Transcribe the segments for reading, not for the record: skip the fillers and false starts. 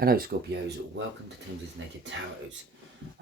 Hello Scorpios, welcome to Timsy Naked Tarot.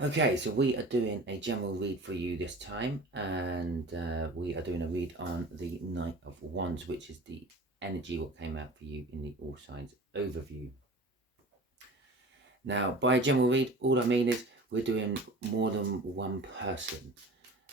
Okay, so we are doing a general read for you this time, and we are doing a read on the Knight of Wands, which is the energy what came out for you in the All Signs overview. Now, by a general read, all I mean is we're doing more than one person,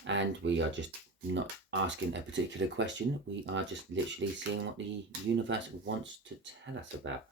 and we are just not asking a particular question. We are just literally seeing what the universe wants to tell us about.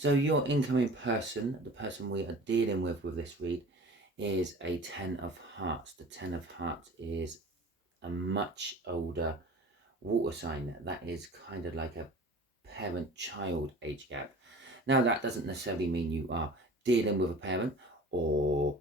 So your incoming person, the person we are dealing with this read, is a 10 of Hearts. The 10 of Hearts is a much older water sign. That is kind of like a parent-child age gap. Now, that doesn't necessarily mean you are dealing with a parent or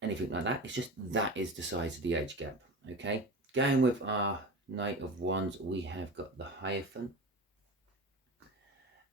anything like that. It's just that is the size of the age gap, okay? Going with our Knight of Wands, we have got the Hierophant.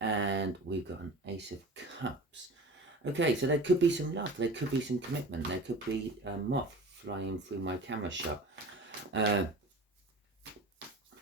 And we've got an Ace of Cups. Okay, so there could be some love, there could be some commitment, there could be a moth flying through my camera shot.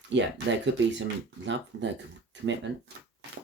Yeah, there could be some love, commitment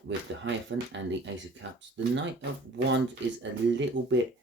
with the Hierophant and the Ace of Cups. The Knight of Wands is a little bit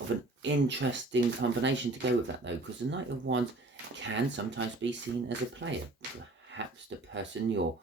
of an interesting combination to go with that though, because the Knight of Wands can sometimes be seen as a player. Perhaps the person you're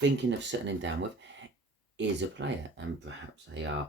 thinking of settling down with is a player, and perhaps they are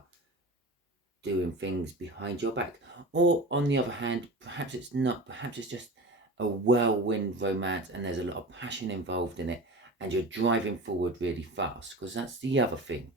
doing things behind your back. Or on the other hand, perhaps it's not, perhaps it's just a whirlwind romance and there's a lot of passion involved in it and you're driving forward really fast, because that's the other thing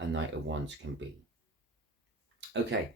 a Knight of Wands can be. Okay,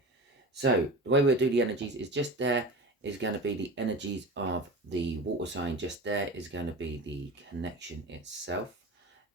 so the way we'll do the energies is just there is going to be the energies of the water sign. Just there is going to be the connection itself.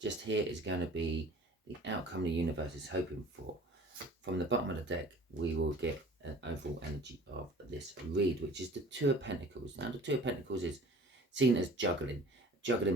Just here is going to be the outcome the universe is hoping for. From the bottom of the deck, we will get an overall energy of this read, which is the Two of Pentacles. Now, the Two of Pentacles is seen as juggling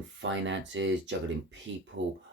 finances, juggling people.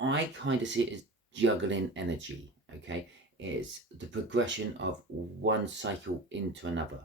I kind of see it as juggling energy, okay? It's the progression of one cycle into another,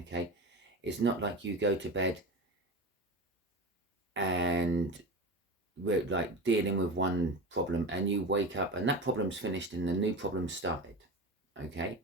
okay? It's not like you go to bed and we're like dealing with one problem and you wake up and that problem's finished and the new problem started, okay?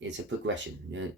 It's a progression.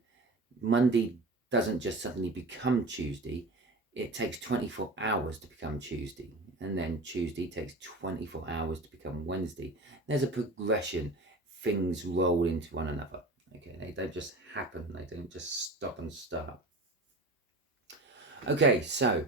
Monday doesn't just suddenly become Tuesday. It takes 24 hours to become Tuesday, and then Tuesday takes 24 hours to become Wednesday. There's a progression. Things roll into one another, okay? They don't just happen. They don't just stop and start. Okay, so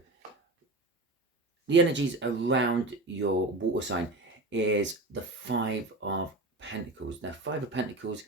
the energies around your water sign is the Five of Pentacles. Now, Five of Pentacles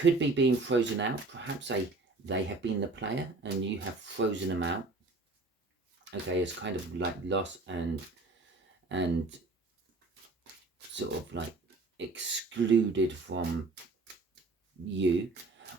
could be being frozen out. Perhaps they have been the player and you have frozen them out. Okay, it's kind of like loss and sort of like excluded from you.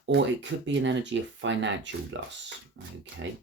Or it could be an energy of financial loss. Okay.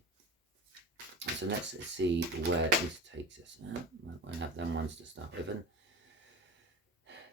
So let's see where this takes us. We'll have them ones to start with.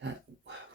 And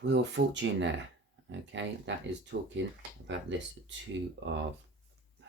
Wheel of Fortune there. Okay, that is talking about this Two of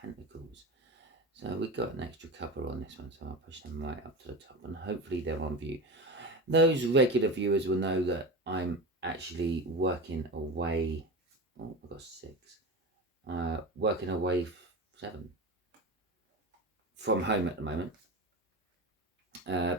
Pentacles. So we've got an extra couple on this one, so I'll push them right up to the top and hopefully they're on view. Those regular viewers will know that I'm actually working away. Oh, I've got 6. Working away 7 from home at the moment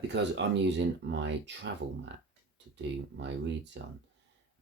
because I'm using my travel mat to do my reads on.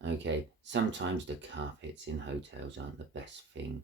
Okay, sometimes the carpets in hotels aren't the best thing.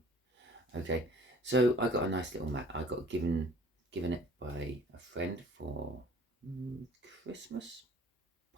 Okay, so I got a nice little mat. I got given it by a friend for Christmas,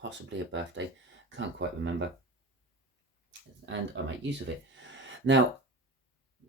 possibly a birthday, can't quite remember, and I make use of it. Now,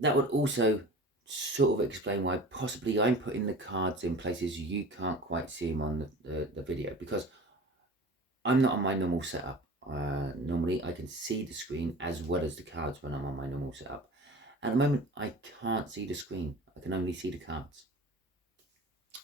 that would also sort of explain why possibly I'm putting the cards in places you can't quite see them on the video, because I'm not on my normal setup. Normally I can see the screen as well as the cards when I'm on my normal setup. At the moment I can't see the screen, I can only see the cards.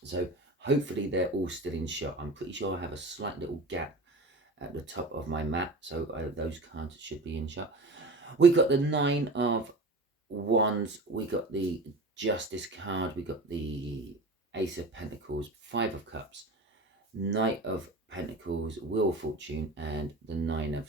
So hopefully they're all still in shot. I'm pretty sure I have a slight little gap at the top of my mat, so those cards should be in shot. We got the Nine of Wands, we got the Justice card, we got the Ace of Pentacles, Five of Cups, Knight of Pentacles, Wheel of Fortune, and the Nine of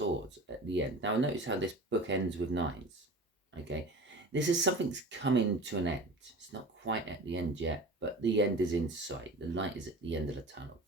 Swords at the end. Now notice how this book ends with 9s. Okay, this is something's coming to an end. It's not quite at the end yet, but the end is in sight. The light is at the end of the tunnel.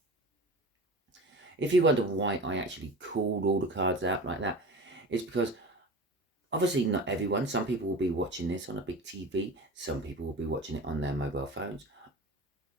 If you wonder why I actually called all the cards out like that, it's because obviously not everyone. Some people will be watching this on a big TV. Some people will be watching it on their mobile phones.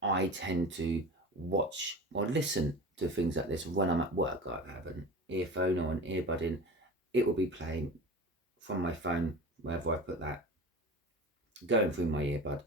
I tend to watch or listen to things like this when I'm at work. I have an earphone or an earbud in. It will be playing from my phone, wherever I put that, going through my earbud,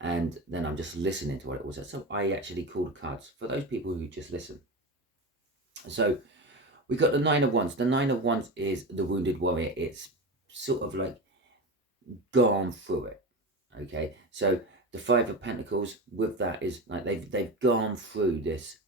and then I'm just listening to what it was. So I actually call the cards for those people who just listen. So we got the 9 of Wands. The 9 of Wands is the wounded warrior. It's sort of like gone through it. Okay, so the 5 of Pentacles with that is like they've gone through this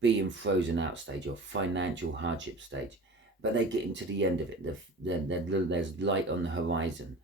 being frozen out stage or financial hardship stage, but they get into the end of it. There's light on the horizon.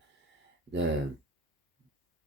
The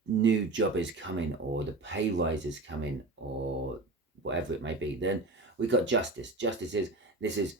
new job is coming, or the pay rise is coming, or whatever it may be. Then we got Justice. Justice is, this is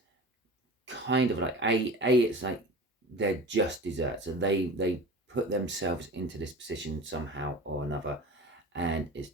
kind of like it's like they're just desserts, and they put themselves into this position somehow or another, and it's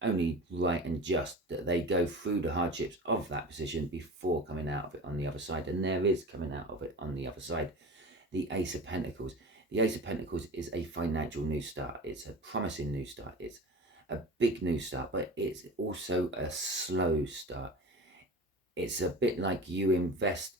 only right and just that they go through the hardships of that position before coming out of it on the other side. And there is coming out of it on the other side. The Ace of Pentacles. The Ace of Pentacles is a financial new start. It's a promising new start. It's a big new start, but it's also a slow start. It's a bit like you invest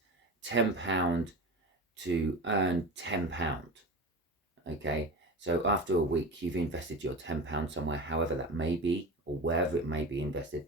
£10 to earn £10. Okay, so after a week you've invested your £10 somewhere, however that may be, or wherever it may be invested.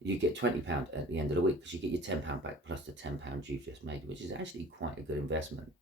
You get £20 at the end of the week, because you get your £10 back plus the £10 you've just made, which is actually quite a good investment.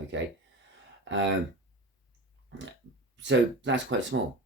Okay, so that's quite small.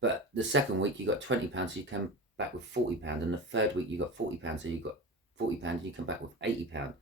But the second week you got £20, so you come back with £40, and the third week you got £40, so you got £40, and you come back with £80,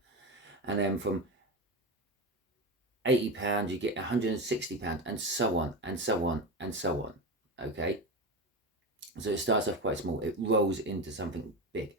and then from £80 you get £160, and so on and so on and so on. Okay, so it starts off quite small, it rolls into something big,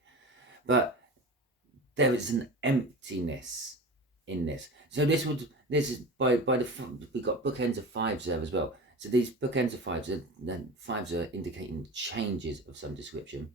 but there is an emptiness in this. So this is by the, we got bookends of 5s there as well. So these bookends of 5s, then 5s are indicating changes of some description.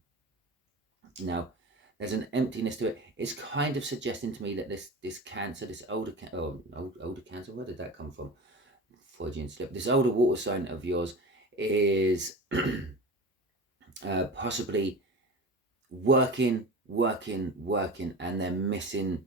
Now there's an emptiness to it. It's kind of suggesting to me that this Cancer, this older Cancer, where did that come from? Freudian slip. This older water sign of yours is possibly working, and they're missing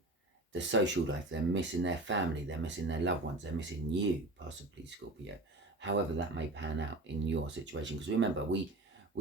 the social life. They're missing their family. They're missing their loved ones. They're missing you, possibly, Scorpio. However that may pan out in your situation. Because remember, we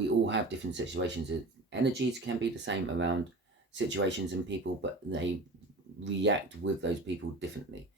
all have different situations. Energies can be the same around situations and people, but they react with those people differently.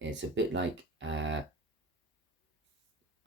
It's a bit like, I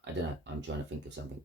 don't know, I'm trying to think of something.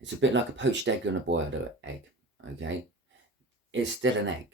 It's a bit like a poached egg and a boiled egg, okay? It's still an egg.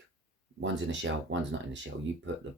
One's in a shell, one's not in a shell. You put the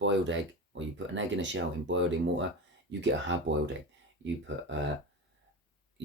boiled egg, or you put an egg in a shell in boiled in water, you get a hard-boiled egg. You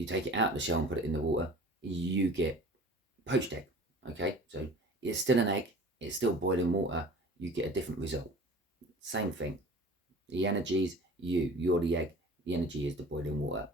take it out of the shell and put it in the water, you get poached egg, okay? So it's still an egg, it's still boiling water, you get a different result. Same thing. The energies, you're the egg, the energy is the boiling water.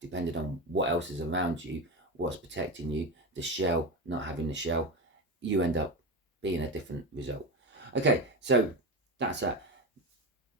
Depending on what else is around you, what's protecting you, the shell, not having the shell, you end up being a different result. Okay, so that's that.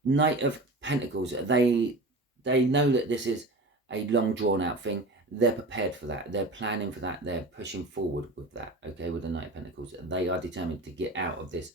Knight of Pentacles, they know that this is a long drawn out thing. They're prepared for that. They're planning for that. They're pushing forward with that. Okay, with the Knight of Pentacles, they are determined to get out of this,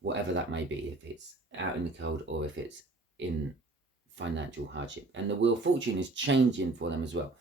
whatever that may be, if it's out in the cold or if it's in financial hardship. And the Wheel of Fortune is changing for them as well.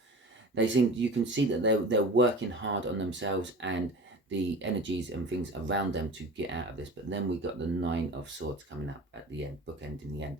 They seem, you can see that they're working hard on themselves and the energies and things around them to get out of this. But then we got the 9 of Swords coming up at the end, bookend in the end,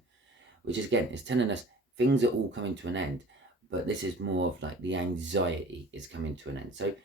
which is, again, is telling us things are all coming to an end, but this is more of like the anxiety is coming to an end. So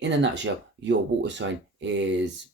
in a nutshell, your water sign is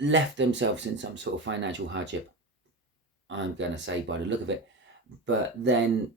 left themselves in some sort of financial hardship, I'm going to say, by the look of it, but then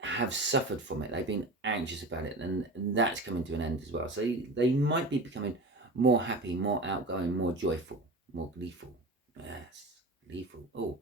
have suffered from it. They've been anxious about it, and that's coming to an end as well. So they might be becoming more happy, more outgoing, more joyful, more gleeful. Yes, gleeful. Oh,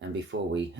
and before we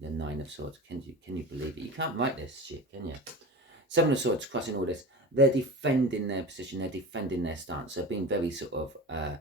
the Nine of Swords, can you believe it? You can't write this shit, can you? Seven of Swords crossing all this. They're defending their position. They're defending their stance. They're being very sort of I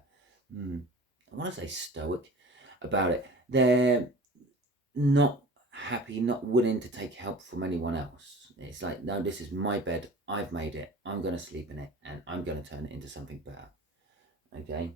want to say stoic about it. They're not happy, not willing to take help from anyone else. It's like, no, this is my bed. I've made it. I'm going to sleep in it, and I'm going to turn it into something better. Okay?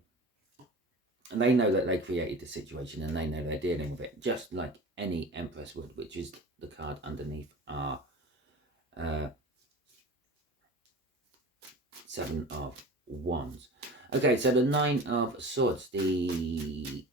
And they know that they created the situation, and they know they're dealing with it, just like any Empress would, which is the card underneath our Seven of Wands. Okay, so the Nine of Swords, the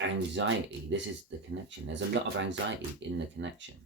anxiety. This is the connection. There's a lot of anxiety in the connection.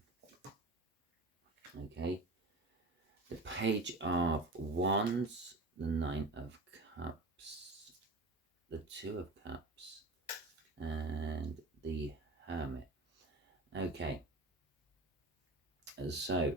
Okay. The Page of Wands, the Nine of Cups, the Two of Cups, and the Hermit. Okay. So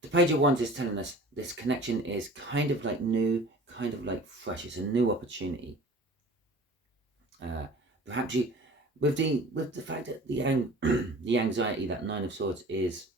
the Page of Wands is telling us this connection is kind of like new, kind of like fresh. It's a new opportunity. Perhaps you, with the fact that the anxiety, that Nine of Swords is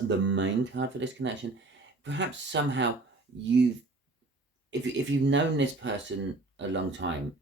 the main card for this connection, perhaps somehow if you've known this person a long time,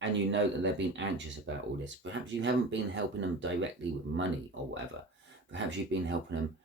and you know that they've been anxious about all this, perhaps you haven't been helping them directly with money or whatever. Perhaps you've been helping them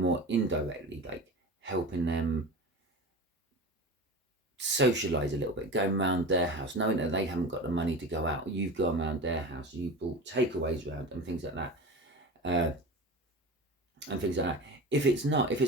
more indirectly, like helping them socialize a little bit, going around their house, knowing that they haven't got the money to go out. You've gone around their house, you've brought takeaways around and things like that. If it's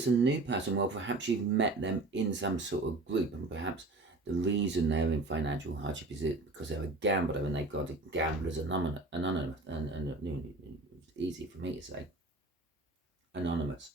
a new person, well, perhaps you've met them in some sort of group, and perhaps the reason they're in financial hardship is because they're a gambler and they've got a Gamblers Anonymous, and it's easy for me to say, Anonymous,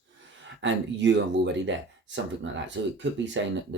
and you are already there, something like that. So it could be saying that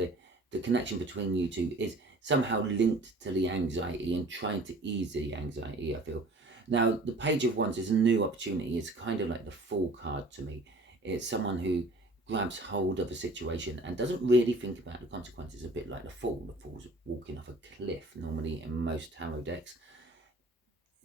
the connection between you two is somehow linked to the anxiety and trying to ease the anxiety, I feel. Now, the Page of Wands is a new opportunity. It's kind of like the Fool card to me. It's someone who grabs hold of a situation and doesn't really think about the consequences, a bit like the Fool. The Fool's walking off a cliff, normally in most tarot decks,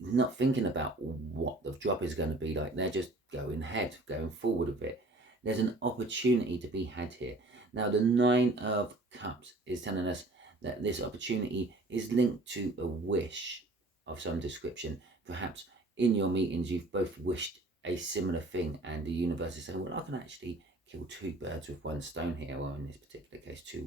not thinking about what the drop is going to be like. They're just going ahead, going forward a bit. There's an opportunity to be had here. Now, the Nine of Cups is telling us that this opportunity is linked to a wish of some description. Perhaps in your meetings, you've both wished a similar thing, and the universe is saying, well, I can actually kill two birds with one stone here, or in this particular case, two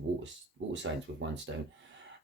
water signs with one stone,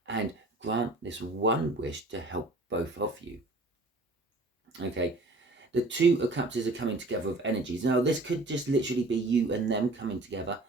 and grant this one wish to help both of you. Okay. The Two of Cups are coming together of energies. Now, this could just literally be you and them coming together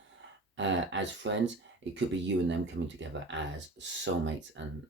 as friends. It could be you and them coming together as soulmates and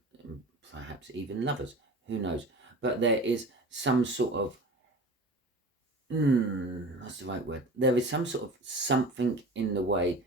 perhaps even lovers. Who knows? But there is some sort of, what's the right word? There is some sort of something in the way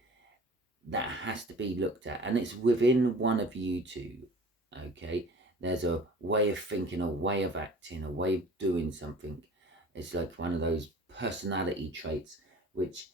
that has to be looked at. And it's within one of you two, okay? There's a way of thinking, a way of acting, a way of doing something. It's like one of those personality traits which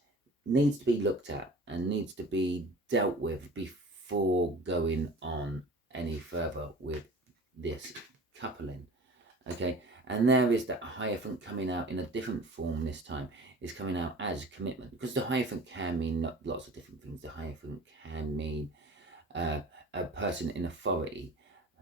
needs to be looked at and needs to be dealt with before going on any further with this coupling. Okay, and there is that Hierophant coming out in a different form this time. It's coming out as commitment, because the Hierophant can mean lots of different things. The Hierophant can mean a person in authority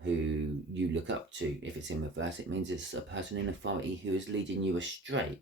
who you look up to. If it's in reverse, it means it's a person in authority who is leading you astray.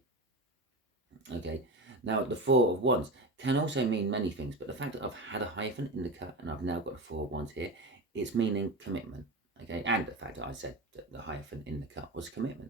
Okay, now the Four of Wands can also mean many things, but the fact that I've had a Hierophant in the cut and I've now got a Four of Wands here, it's meaning commitment. Okay, and the fact that I said that the Hierophant in the cut was commitment.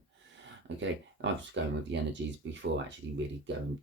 Okay, I was going with the energies before actually really going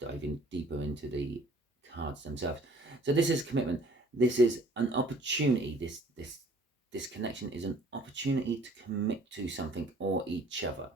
diving deeper into the cards themselves. So this is commitment. This is an opportunity. This connection is an opportunity to commit to something or each other.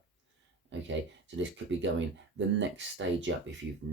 Okay, so this could be going the next stage up. If you've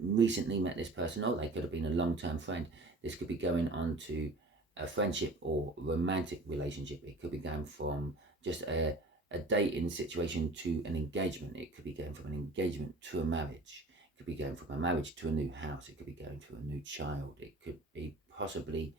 recently met this person, or they could have been a long-term friend, this could be going on to a friendship or romantic relationship. It could be going from just a a dating situation to an engagement. It could be going from an engagement to a marriage. It could be going from a marriage to a new house. It could be going to a new child. It could be possibly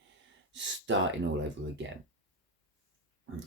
starting all over again.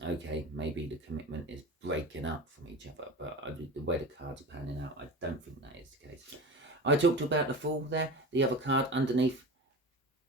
Okay, maybe the commitment is breaking up from each other, but the way the cards are panning out, I don't think that is the case. I talked about the Fool there. The other card underneath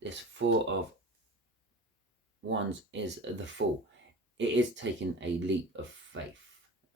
this Four of Wands is the Fool. It is taking a leap of faith,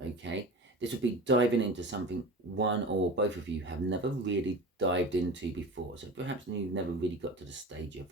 okay? This would be diving into something one or both of you have never really dived into before. So perhaps you've never really got to the stage of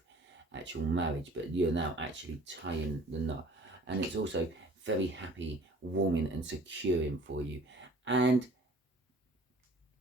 actual marriage, but you're now actually tying the knot. And it's also very happy, warming and securing for you. And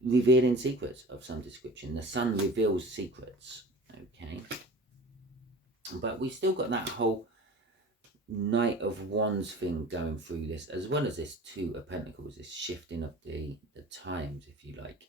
revealing secrets of some description. The Sun reveals secrets, okay? But we've still got that whole Knight of Wands thing going through this, as well as this Two of Pentacles, this shifting of the times, if you like.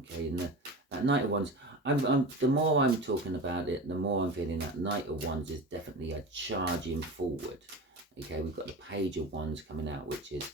Okay, and that Knight of Wands, the more I'm talking about it, the more I'm feeling that Knight of Wands is definitely a charging forward. Okay, we've got the Page of Wands coming out, which is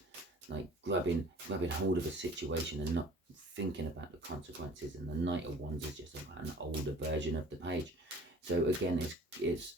like grabbing hold of a situation and not thinking about the consequences. And the Knight of Wands is just an older version of the Page. So again, it's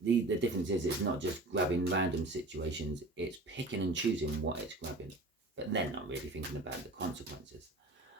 the difference is it's not just grabbing random situations, it's picking and choosing what it's grabbing, but then not really thinking about the consequences.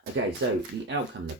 Okay, so the outcome, the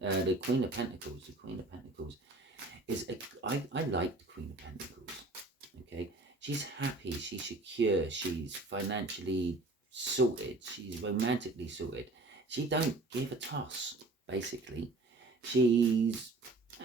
the Queen of Pentacles. The Queen of Pentacles is I like the Queen of Pentacles. Okay, she's happy, she's secure, she's financially sorted, she's romantically sorted. She don't give a toss, basically. She's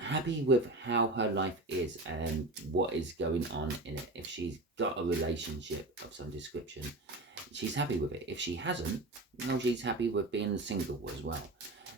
happy with how her life is and what is going on in it. If she's got a relationship of some description, she's happy with it. If she hasn't, well, she's happy with being single as well.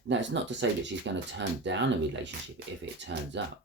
Now, it's not to say that she's going to turn down a relationship if it turns up,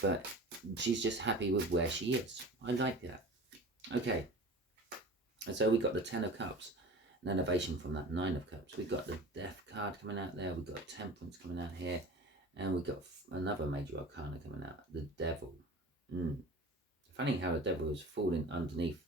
but she's just happy with where she is. I like that. Okay, and so we got the Ten of Cups, an elevation from that Nine of Cups. We've got the Death card coming out there. We've got Temperance coming out here. And we've got another major arcana coming out, the Devil. Funny how the Devil is falling underneath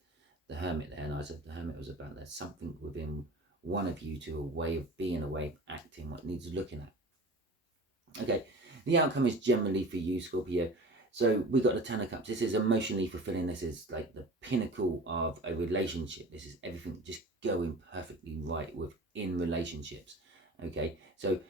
the Hermit there. And I said the Hermit was about there's something within one of you to a way of being, a way of acting, what needs looking at. Okay, the outcome is generally for you, Scorpio. So we got the Ten of Cups. This is emotionally fulfilling. This is like the pinnacle of a relationship. This is everything just going perfectly right within relationships. Okay, so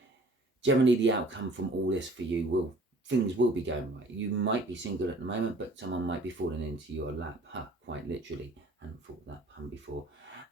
generally the outcome from all this for you things will be going right. You might be single at the moment, but someone might be falling into your lap, quite literally. I hadn't thought of that pun before.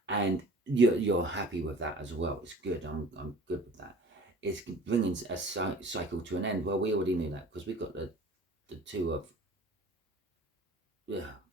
And you're happy with that as well. It's good. I'm good with that. It's bringing a cycle to an end. Well, we already knew that because we've got the Two of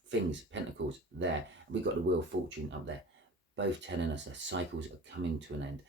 things, Pentacles there. And we've got the Wheel of Fortune up there. Both telling us that cycles are coming to an end.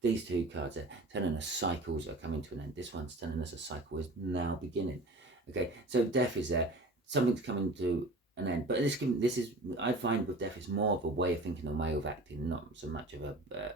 These two cards are telling us cycles are coming to an end. This one's telling us a cycle is now beginning. Okay, so Death is there. Something's coming to an end. But this is, I find with Death, it's more of a way of thinking, a way of acting, not so much of a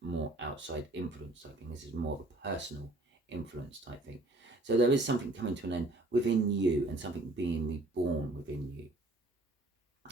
more outside influence type thing. This is more of a personal influence type thing. So there is something coming to an end within you and something being reborn within you.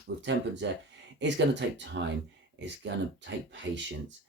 With Temperance there, it's going to take time. It's going to take patience.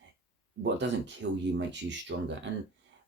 What doesn't kill you makes you stronger. And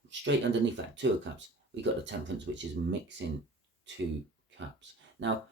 straight underneath that Two of Cups, we got the Temperance, which is mixing two cups. Now,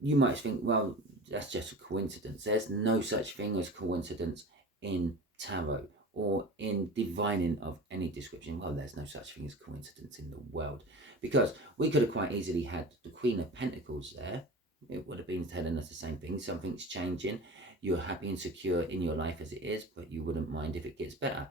you might think, well, that's just a coincidence. There's no such thing as coincidence in tarot or in divining of any description. Well, there's no such thing as coincidence in the world, because we could have quite easily had the Queen of Pentacles there. It would have been telling us the same thing. Something's changing. You're happy and secure in your life as it is, but you wouldn't mind if it gets better.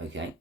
Okay.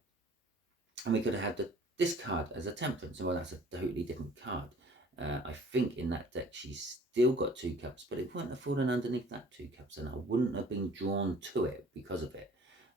And we could have had this card as a Temperance. Well, that's a totally different card. I think in that deck she's still got Two Cups, but it wouldn't have fallen underneath that Two Cups, and I wouldn't have been drawn to it because of it.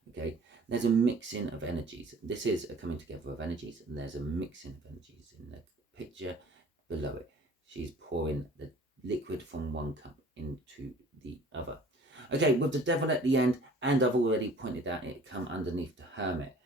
Okay. There's a mixing of energies. This is a coming together of energies, and there's a mixing of energies in the picture below it. She's pouring the liquid from one cup into the other. Okay, with the Devil at the end, and I've already pointed out it come underneath the Hermit.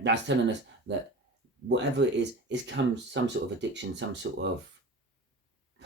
That's telling us that whatever it is come some sort of addiction, some sort of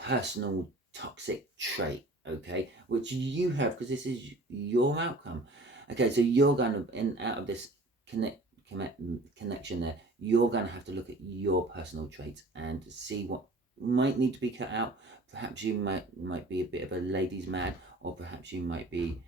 personal toxic trait, okay, which you have, because this is your outcome. Okay, so you're going to, in out of this connection there, you're going to have to look at your personal traits and see what might need to be cut out. Perhaps you might be a bit of a ladies' man, or perhaps you might be,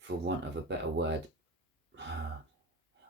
for want of a better word,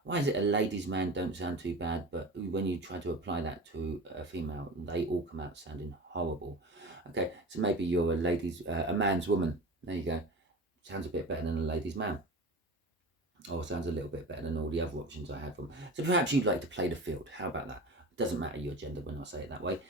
why is it a ladies' man don't sound too bad, but when you try to apply that to a female, they all come out sounding horrible. Okay, so maybe you're a man's woman. There you go. Sounds a bit better than a ladies' man. Or sounds a little bit better than all the other options I have from. So perhaps you'd like to play the field. How about that? It doesn't matter your gender when I say it that way.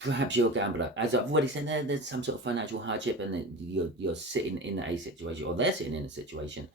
Perhaps you're a gambler. As I've already said, there's some sort of financial hardship, and you're sitting in a situation, or they're sitting in a situation,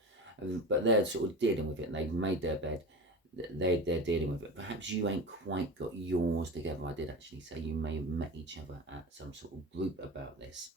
but they're sort of dealing with it, and they've made their bed. They're dealing with it. Perhaps you ain't quite got yours together. I did actually say you may have met each other at some sort of group about this.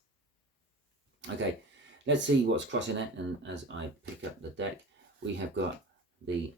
Okay, let's see what's crossing it. And as I pick up the deck, we have got the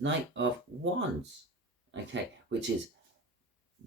Knight of Wands. Okay, which is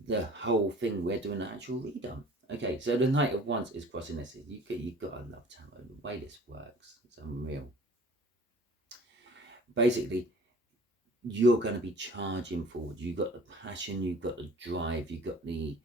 the whole thing we're doing an actual read on. Okay, so the Knight of Wands is crossing this. You've got to love tarot. The way this works, it's unreal. Basically, you're going to be charging forward. You've got the passion, you've got the drive, you've got the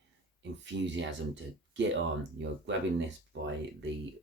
enthusiasm to get on. You're grabbing this by the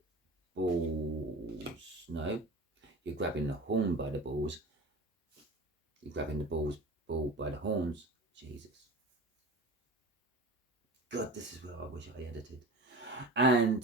balls. No, you're grabbing the horn by the balls. You're grabbing the ball by the horns. Jesus. God, this is where I wish I edited. And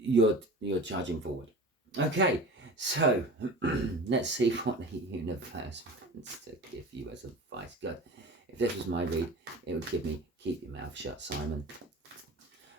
you're charging forward. Okay, so let's see what the universe wants to give you as advice. God, if this was my read, it would give me keep your mouth shut, Simon.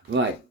Right,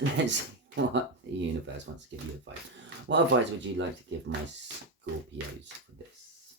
let's see what the universe wants to give you advice. What advice would you like to give my Scorpios for this?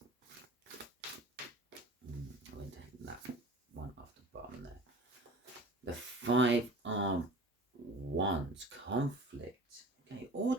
I'm going to take that one off the bottom there. The Five of Wands, conflict. Okay, or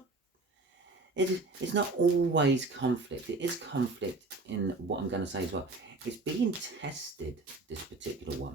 it's not always conflict. It is conflict in what I'm going to say as well. It's being tested, this particular one.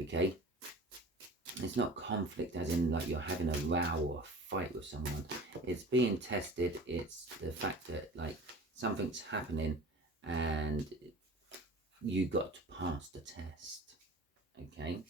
Okay, it's not conflict as in like you're having a row or a fight with someone. It's being tested. It's the fact that like something's happening and you got to pass the test. Okay.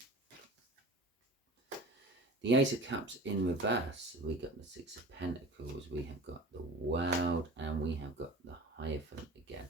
The Ace of Cups in reverse, we got the Six of Pentacles, we have got the World, and we have got the Hierophant again.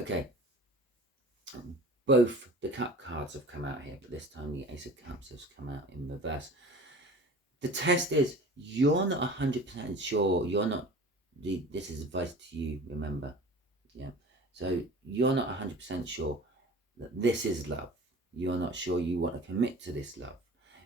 Okay, both the Cup cards have come out here, but this time the Ace of Cups has come out in reverse. The test is, you're not 100% sure, this is advice to you, remember, yeah? So you're not 100% sure that this is love. You're not sure you want to commit to this love.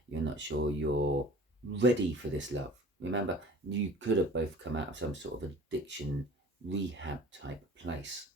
You're not sure you're ready for this love. Remember, you could have both come out of some sort of addiction rehab type place.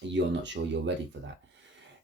You're not sure you're ready for that.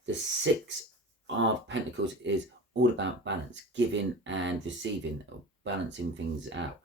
The Six of Pentacles is all about balance, giving and receiving, or balancing things out.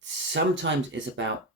Sometimes it's about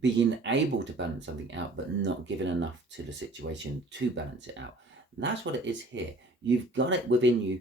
being able to balance something out, but not giving enough to the situation to balance it out. And that's what it is here. You've got it within you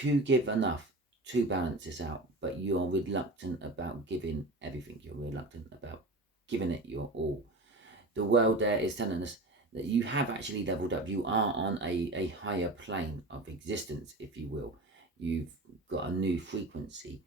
to give enough to balance this out, but you're reluctant about giving everything. You're reluctant about giving it your all. The World there is telling us that you have actually leveled up. You are on a higher plane of existence, if you will. You've got a new frequency.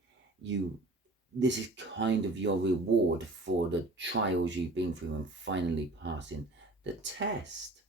This is kind of your reward for the trials you've been through and finally passing the test.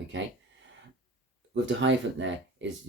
Okay. With the Hierophant there is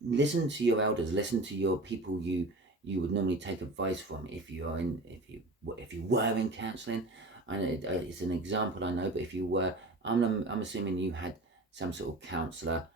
listen to your elders, listen to your people you would normally take advice from if you were in counselling. I know it's an example, I know, but if you were, I'm assuming you had some sort of counsellor,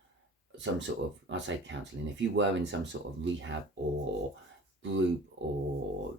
some sort of, I say counselling, if you were in some sort of rehab or group or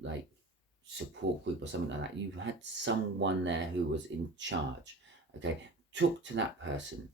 like support group or something like that, you had someone there who was in charge. Okay, talk to that person.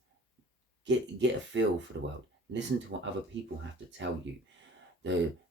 Get a feel for the world. Listen to what other people have to tell you.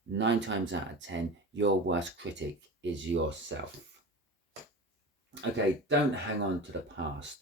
9 times out of 10, your worst critic is yourself. Okay, don't hang on to the past.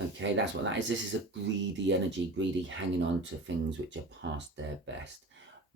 Okay, that's what that is. This is a greedy energy, greedy hanging on to things which are past their best.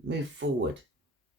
Move forward,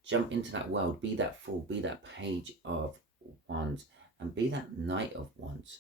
jump into that world, be that Fool, be that Page of Wands, and be that Knight of Wands.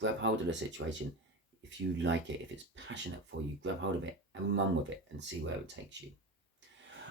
Grab hold of the situation. If you like it, if it's passionate for you, grab hold of it and run with it and see where it takes you.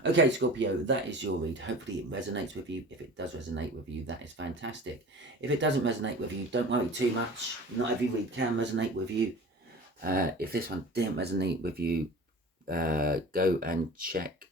Okay, Scorpio, that is your read. Hopefully it resonates with you. If it does resonate with you, that is fantastic. If it doesn't resonate with you, don't worry too much. Not every read can resonate with you. If this one didn't resonate with you, go and check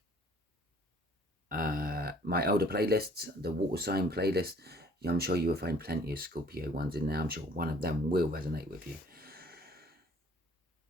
my older playlists, the water sign playlist. I'm sure you will find plenty of Scorpio ones in there. I'm sure one of them will resonate with you.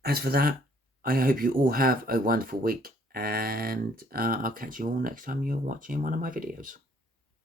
As for that, I hope you all have a wonderful week, and I'll catch you all next time you're watching one of my videos.